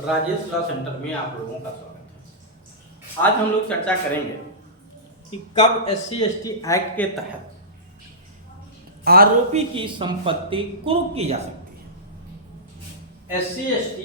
Rajesh law centre में आप लोगों का स्वागत है। आज हम लोग चर्चा करेंगे कि कब SC/ST एक्ट के तहत आरोपी की संपत्ति कुर्क की जा सकती है। SC/ST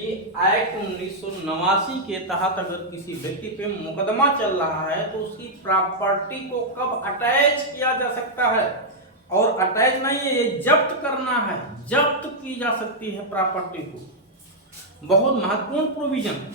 एक्ट 1989 के तहत अगर किसी व्यक्ति पे मुकदमा चल रहा है तो उसकी प्रॉपर्टी को कब अटैच किया जा सकता है, और अटैच नहीं है, ये जब्त करना है, जब्त की जा सकती है प्रॉपर्टी को। बहुत महत्वपूर्ण प्रोविजन है।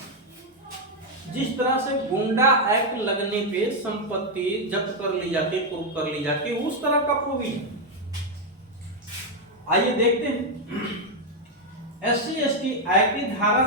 जिस तरह से गुंडा एक्ट लगने पे संपत्ति जब्त कर ली जाती है, कुर्क कर ली जाती है, उस तरह का प्रोविजन। आइए देखते हैं SC/ST एक्ट की धारा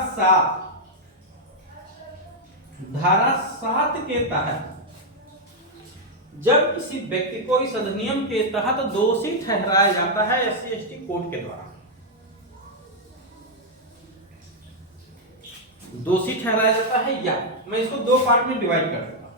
7 के तहत जब किसी व्यक्ति को इस अधिनियम के तहत दोषी ठहराया जाता है SC/ST कोर्ट के द्वारा, दोषी ठहराया जाता है, या मैं इसको दो पार्ट में डिवाइड कर देता हूं।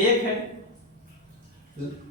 एक है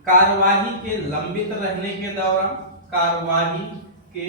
कार्यवाही के लंबित रहने के दौरान, कार्यवाही के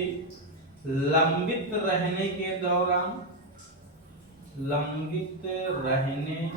लंबित रहने के दौरान, लंबित रहने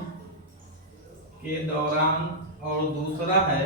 के दौरान, और दूसरा है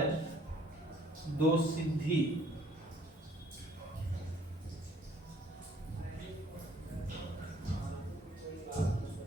दोषसिद्धि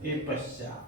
के पश्चात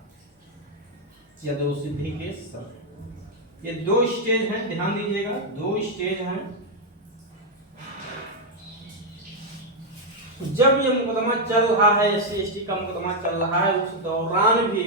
या दोषसिद्धि के समय। ये दो स्टेज हैं, ध्यान दीजिएगा, दो स्टेज हैं। जब ये मुकदमा चल रहा है, SC/ST का मुकदमा चल रहा है, उस दौरान भी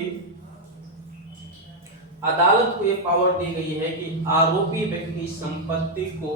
अदालत को ये पावर दी गई है कि आरोपी व्यक्ति की संपत्ति को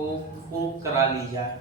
कुर्क करा ली जाए,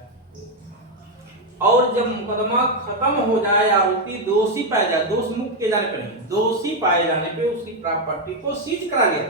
और जब मुकदमा खत्म हो जाए, आरोपी दोषी पाया जाए, दोष मुक्त किए जाने पर नहीं, दोषी पाए जाने पे उसकी प्रॉपर्टी को सीज करा लिया,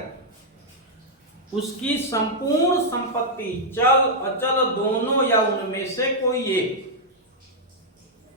उसकी संपूर्ण संपत्ति चल अचल दोनों या उनमें से कोई एक।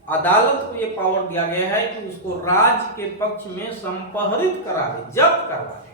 अदालत को यह पावर दिया गया है कि उसको राज्य के पक्ष में संपहरित करा दे, जब्त करवा दे।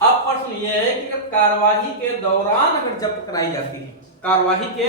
अब प्रश्न यह है कि कार्यवाही के दौरान अगर जब्त कराई जाती है, कार्यवाही के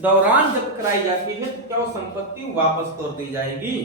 दौरान जब्त कराई जाती है, तो क्या वो संपत्ति वापस कर दी जाएगी?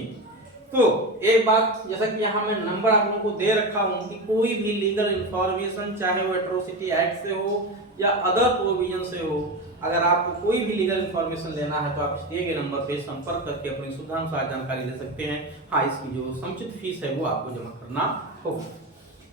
तो एक बात, जैसा कि यहाँ मैं नंबर आप लोगों को दे रखा हूं कि कोई भी लीगल इंफॉर्मेशन, चाहे वो एट्रोसिटी एक्ट से हो या अदर प्रोविजन से हो, अगर आपको कोई भी लीगल इंफॉर्मेशन लेना है तो आप इस दिए गए नंबर पे संपर्क करके अपनी सुविधानुसार जानकारी ले सकते हैं। हाँ, इसकी जो समुचित फीस है वो आपको जमा करना होगा।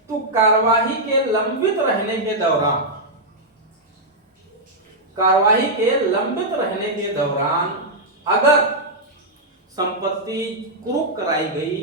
तो कार्यवाही के लंबित रहने के दौरान, कार्यवाही के लंबित रहने के दौरान अगर संपत्ति कुर्क कराई गई,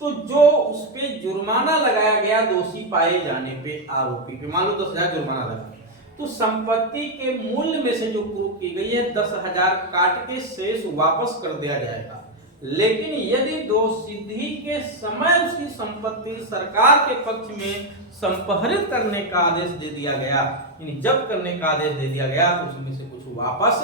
तो जो उस पे जुर्माना लगाया गया दोषी पाए जाने पे आरोपी पे, मान लो 10,000 जुर्माना लगा, तो संपत्ति के मूल्य में से जो कुर्क की गई है 10,000 काट के शेष वापस कर दिया जाएगा। लेकिन यदि दोषसिद्धि के समय उसकी संपत्ति सरकार के पक्ष में संपहरित करने का आदेश दे दिया गया, यानी जब्त करने का आदेश दे दिया गया, तो उसमें से कुछ वापस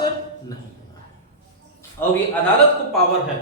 नहीं होना है। और ये अदालत को पावर है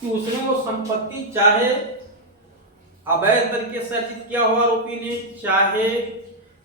कि उसने वो संपत्ति चाहे अवैध तरीके से अर्जित किया हो आरोपी ने, चाहे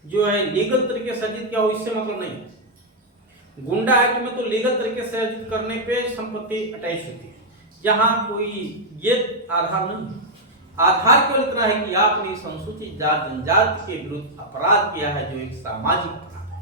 जो है लीगल तरीके से अर्जित किया हो, इससे मतलब नहीं। गुंडा एक्ट में तो लीगल तरीके से अर्जित करने पे संपत्ति अटैच होती है, यहाँ कोई ये आधार नहीं। आधार केवल इतना है कि आपने इस अनुसूचित जाति जनजाति के विरुद्ध अपराध किया है, जो एक सामाजिक अपराध है।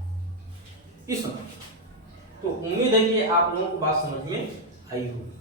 इस समय तो उम्मीद है कि आप लोगों को बात समझ में आई होगी।